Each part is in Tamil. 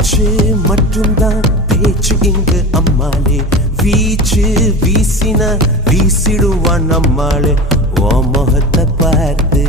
பீச்சு மட்டும்தான் பேச்சு இங்கு அம்மாளே, வீச்சு வீசின வீசிடுவான் நம்மாளே. ஓ முகத்தை பார்த்து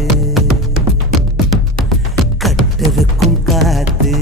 கட்டதுக்கும் காத்து,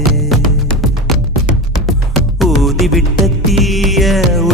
ஊதிவிட்ட தீய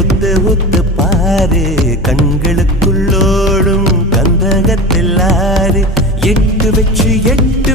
ஒத்து ஒத்து பாரு, கண்களுக்குள்ளோடும் கந்தகத்தில் ஆறு. எட்டு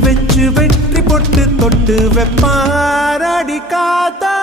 வச்சு வெற்றி பொட்டு தொட்டு வெப்பாரடி காத்தா,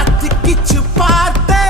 அத்திக்கிச்சு பார்த்தே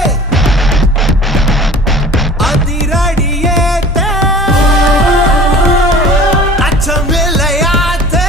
அதிரடி ஏத்த அச்சம் விளையாத்தே.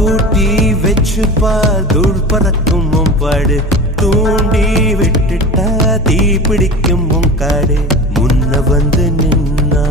ஊட்டி வச்சுப்பா தூள் பறக்கும் பாடு, தூண்டி விட்டுட்டா தீ பிடிக்கும் காடு. முன்ன வந்து நின்னா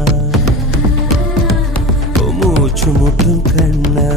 மூச்சு முட்டும் கண்ணா,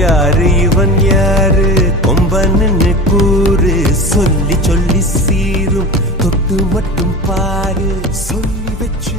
யாரு இவன் யாரு கொம்பன்னு கூறு, சொல்லி சொல்லி சீரும் தொட்டு மட்டும் பாரு. சொல்லி வச்சு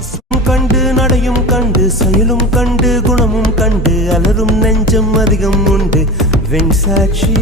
கண்டு நடையும் கண்டு செயலும் கண்டு குணமும் கண்டு அலரும் நெஞ்சம் அதிகம் உண்டு. வெண் சாட்சி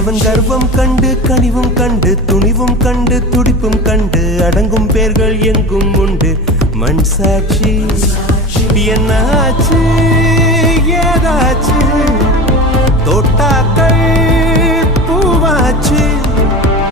இவன் கர்வம் கண்டு கனிவும் கண்டு துணிவும் கண்டு துடிப்பும் கண்டு அடங்கும் பேர்கள் எங்கும் உண்டு. மண் சாட்சி என்னாச்சு ஏதாச்சு தோட்டாக்கள்